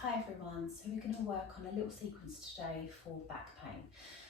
Hi everyone, so we're going to work on a little sequence today for back pain.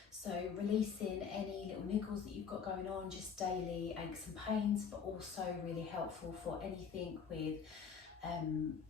So releasing any little niggles that you've got going on, just daily aches and pains, but also really helpful for anything with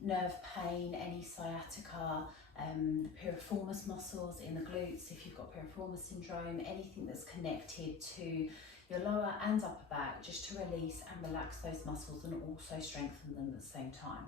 nerve pain, any sciatica, the piriformis muscles in the glutes, if you've got piriformis syndrome, anything that's connected to your lower and upper back, just to release and relax those muscles and also strengthen them at the same time.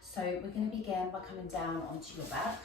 So we're going to begin by coming down onto your back.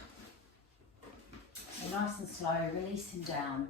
So nice and slow, releasing down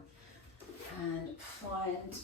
and find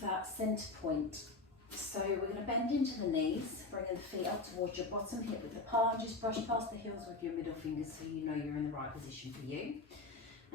that centre point. So we're going to bend into the knees, bringing the feet up towards your bottom hip with the palm. Just brush past the heels with your middle fingers so you know you're in the right position for you.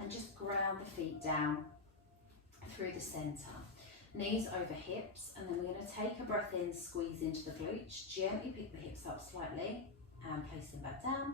And just ground the feet down through the centre. Knees over hips, and then we're going to take a breath in, squeeze into the glutes, gently pick the hips up slightly and place them back down.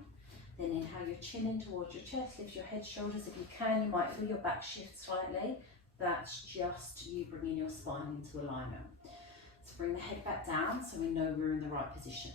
Then inhale your chin in towards your chest, lift your head, shoulders if you can. You might feel your back shift slightly. That's just you bringing your spine into alignment. So bring the head back down so we know we're in the right position.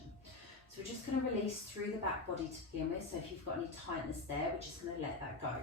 So we're just going to release through the back body to begin with. So if you've got any tightness there, we're just going to let that go.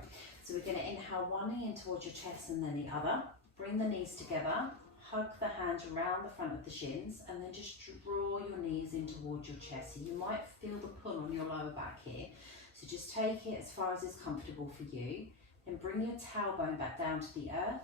So we're going to inhale one knee in towards your chest and then the other. Bring the knees together, hug the hands around the front of the shins, and then just draw your knees in towards your chest. So you might feel the pull on your lower back here. So just take it as far as is comfortable for you. Then bring your tailbone back down to the earth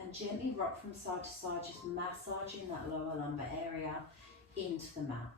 and gently rock from side to side, just massaging that lower lumbar area into the mat.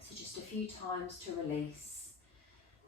So just a few times to release.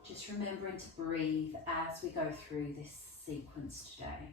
Just remembering to breathe as we go through this sequence today.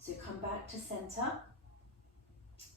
So come back to centre,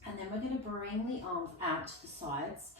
and then we're going to bring the arms out to the sides,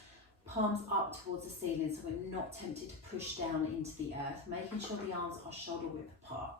palms up towards the ceiling so we're not tempted to push down into the earth, making sure the arms are shoulder width apart.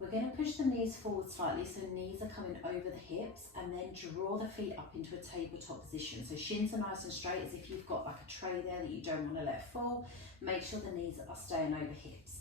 We're going to push the knees forward slightly so knees are coming over the hips, and then draw the feet up into a tabletop position. So shins are nice and straight, as if you've got like a tray there that you don't want to let fall. Make sure the knees are staying over hips.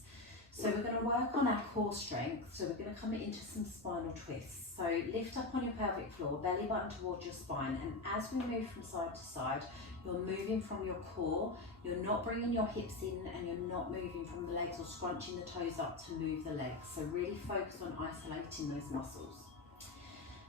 So we're going to work on our core strength. So we're going to come into some spinal twists. So lift up on your pelvic floor, belly button towards your spine, and as we move from side to side, you're moving from your core. You're not bringing your hips in, and you're not moving from the legs or scrunching the toes up to move the legs. So really focus on isolating those muscles.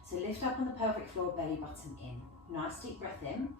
So lift up on the pelvic floor, belly button in. Nice deep breath in.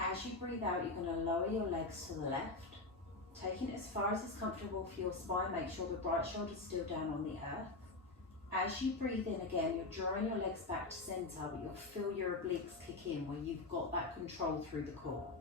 As you breathe out, you're going to lower your legs to the left. Taking it as far as is comfortable for your spine, make sure the right shoulder's still down on the earth. As you breathe in again, you're drawing your legs back to centre, but you'll feel your obliques kick in where you've got that control through the core.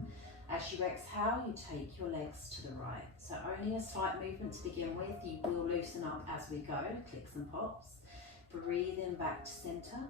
As you exhale, you take your legs to the right. So only a slight movement to begin with. You will loosen up as we go, clicks and pops. Breathe in back to centre.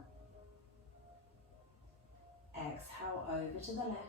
Exhale over to the left.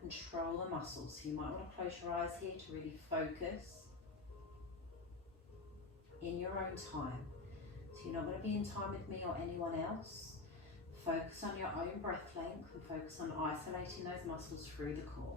Control the muscles. So you might want to close your eyes here to really focus in your own time. So you're not going to be in time with me or anyone else. Focus on your own breath length and focus on isolating those muscles through the core.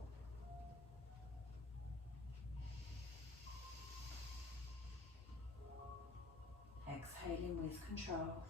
Exhaling with control.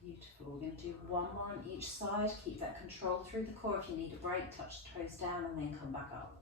Beautiful. We're going to do one more on each side. Keep that control through the core. If you need a break, touch the toes down and then come back up.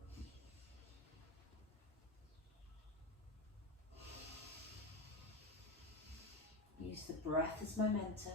Use the breath as momentum.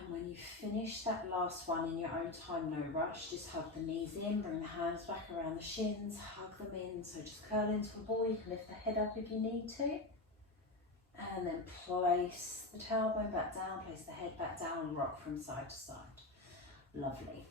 And when you finish that last one in your own time, no rush, just hug the knees in, bring the hands back around the shins, hug them in. So just curl into a ball. You can lift the head up if you need to. And then place the tailbone back down, place the head back down and rock from side to side. Lovely.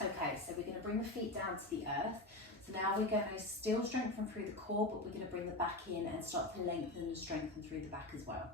Okay, so we're going to bring the feet down to the earth. So now we're going to still strengthen through the core, but we're going to bring the back in and start to lengthen and strengthen through the back as well.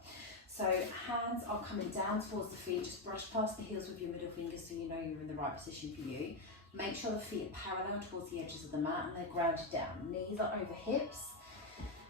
So hands are coming down towards the feet. Just brush past the heels with your middle fingers so you know you're in the right position for you. Make sure the feet are parallel towards the edges of the mat and they're grounded down. Knees are over hips.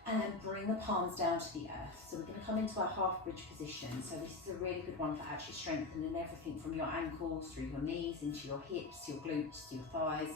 And then bring the palms down to the earth. So we're going to come into our half bridge position. So this is a really good one for actually strengthening everything from your ankles, through your knees, into your hips, your glutes, your thighs,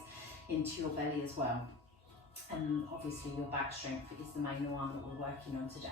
into your belly as well. And obviously your back strength is the main one that we're working on today.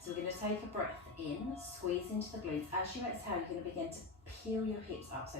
So we're going to take a breath in, squeeze into the glutes. As you exhale, you're going to begin to peel your hips up. So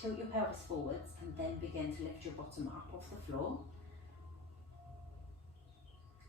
tilt your pelvis forwards and then begin to lift your bottom up off the floor.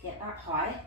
Get that height,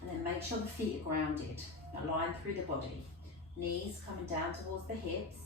and then make sure the feet are grounded, aligned through the body. Knees coming down towards the hips,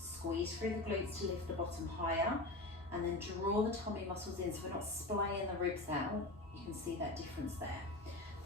squeeze through the glutes to lift the bottom higher, and then draw the tummy muscles in so we're not splaying the ribs out. You can see that difference there.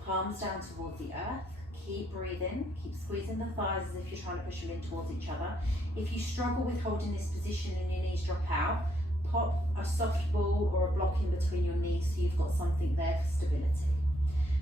Palms down towards the earth, keep breathing, keep squeezing the thighs as if you're trying to push them in towards each other. If you struggle with holding this position and your knees drop out, pop a soft ball or a block in between your knees so you've got something there for stability.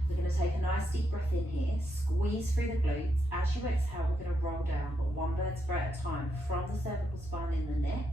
We're going to take a nice deep breath in here, squeeze through the glutes. As you exhale, we're going to roll down, but one vertebra at a time, from the cervical spine in the neck,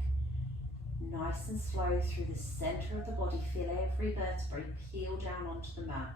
nice and slow through the center of the body. Feel every vertebrae peel down onto the mat.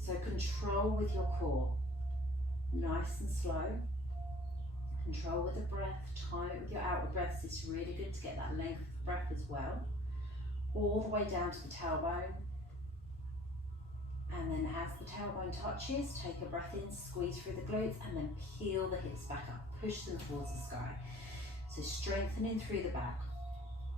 So control with your core, nice and slow. Control with the breath, time it with your outward breaths. It's really good to get that length of breath as well. All the way down to the tailbone. And then as the tailbone touches, take a breath in, squeeze through the glutes, and then peel the hips back up, push them towards the sky. So strengthening through the back.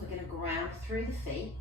We're going to ground through the feet,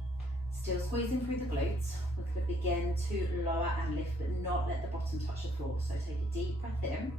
still squeezing through the glutes. We're going to begin to lower and lift, but not let the bottom touch the floor. So take a deep breath in,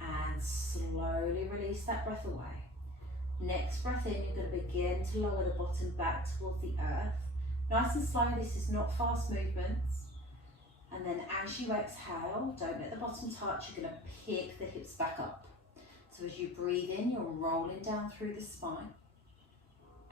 and slowly release that breath away. Next breath in, you're going to begin to lower the bottom back towards the earth. Nice and slow, this is not fast movements. And then as you exhale, don't let the bottom touch, you're going to pick the hips back up. So as you breathe in, you're rolling down through the spine.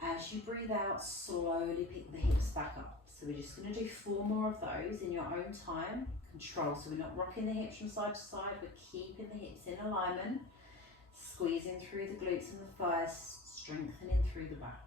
As you breathe out, slowly pick the hips back up. So we're just going to do 4 more of those in your own time. Control, so we're not rocking the hips from side to side, we're keeping the hips in alignment. Squeezing through the glutes and the thighs, strengthening through the back.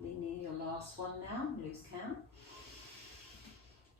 Near your last one now, loose count.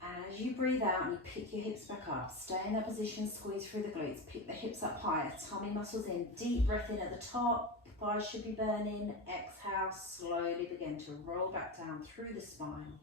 As you breathe out and you pick your hips back up, stay in that position, squeeze through the glutes, pick the hips up higher, tummy muscles in, deep breath in at the top, thighs should be burning. Exhale, slowly begin to roll back down through the spine,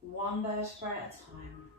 one vertebra at a time,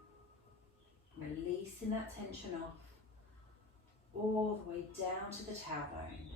releasing that tension off, all the way down to the tailbone.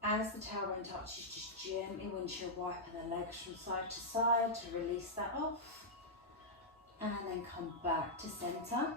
As the tailbone touches, just gently windshield wiper the legs from side to side to release that off. And then come back to centre.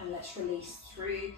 And let's release through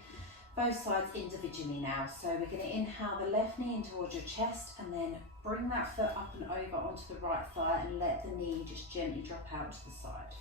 both sides individually now. So we're going to inhale the left knee in towards your chest and then bring that foot up and over onto the right thigh and let the knee just gently drop out to the side.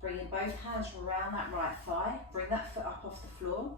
Bringing both hands around that right thigh, bring that foot up off the floor.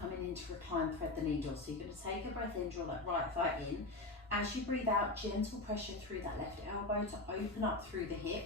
Coming into recline, thread the needle. So you're going to take a breath in, draw that right thigh in. As you breathe out, gentle pressure through that left elbow to open up through the hip.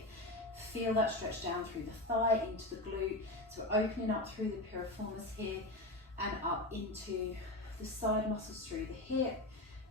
Feel that stretch down through the thigh, into the glute. So we're opening up through the piriformis here and up into the side muscles through the hip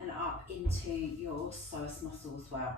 and up into your psoas muscle as well.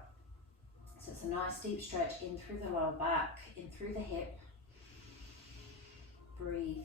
So it's a nice deep stretch in through the lower back, in through the hip. Breathe.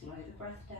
Slow the breath down.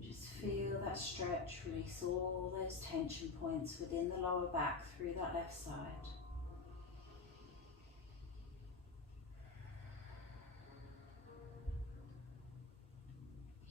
Just feel that stretch, release all those tension points within the lower back through that left side.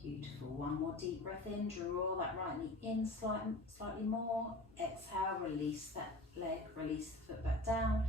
Beautiful. One more deep breath in, draw that right knee in slightly more. Exhale, release that leg, release the foot back down.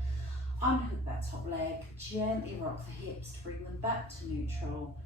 Unhook that top leg, gently rock the hips to bring them back to neutral.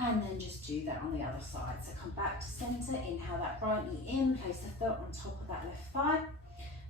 And then just do that on the other side. So come back to centre, inhale that right knee in, place the foot on top of that left thigh.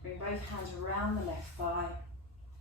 Bring both hands around the left thigh,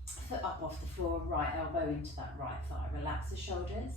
foot up off the floor, right elbow into that right thigh. Relax the shoulders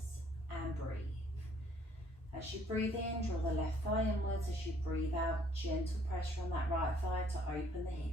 and breathe. As you breathe in, draw the left thigh inwards. As you breathe out, gentle pressure on that right thigh to open the hip.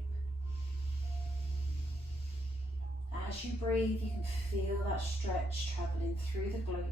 As you breathe, you can feel that stretch travelling through the glute,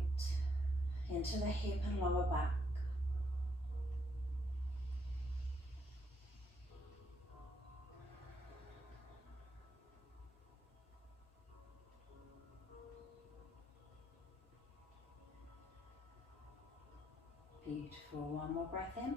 into the hip and lower back. Beautiful. One more breath in.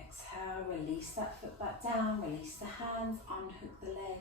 Exhale, release that foot back down, release the hands, unhook the leg,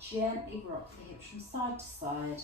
gently rock the hips from side to side,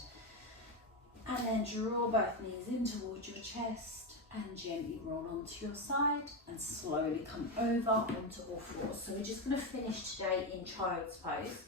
and then draw both knees in towards your chest and gently roll onto your side and slowly come over onto all fours. So we're just going to finish today in child's pose.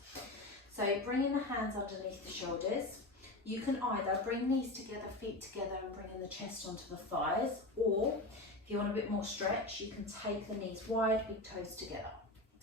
So bringing the hands underneath the shoulders. You can either bring knees together, feet together, and bringing the chest onto the thighs, or if you want a bit more stretch, you can take the knees wide, big toes together.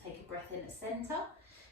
Take a breath in at centre,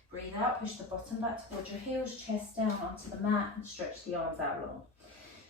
breathe out, push the bottom back towards your heels, chest down onto the mat, and stretch the arms out long.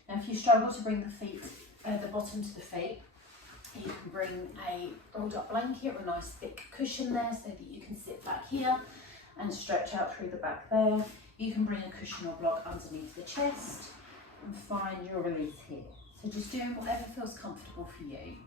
Now if you struggle to bring the bottom to the feet, you can bring a rolled up blanket or a nice thick cushion there so that you can sit back here and stretch out through the back there. You can bring a cushion or block underneath the chest and find your release here. So just doing whatever feels comfortable for you.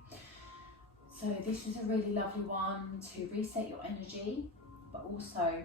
So this is a really lovely one to reset your energy, but also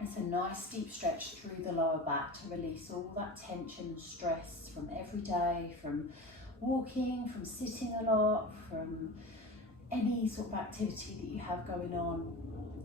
it's a nice deep stretch through the lower back to release all that tension and stress from every day, from walking, from sitting a lot, from any sort of activity that you have going on.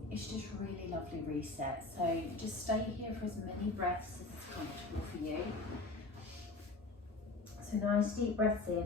It's just really lovely reset. So just stay here for as many breaths as is comfortable for you. So nice deep breaths in.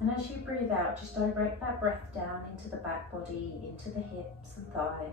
And as you breathe out, just direct that breath down into the back body, into the hips and thighs.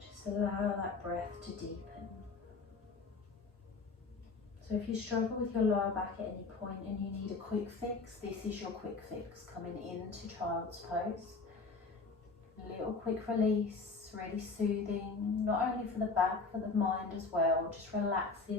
Just allow that breath to deepen. So if you struggle with your lower back at any point and you need a quick fix, this is your quick fix coming into child's pose. A little quick release, really soothing, not only for the back, but the mind as well, just relaxing.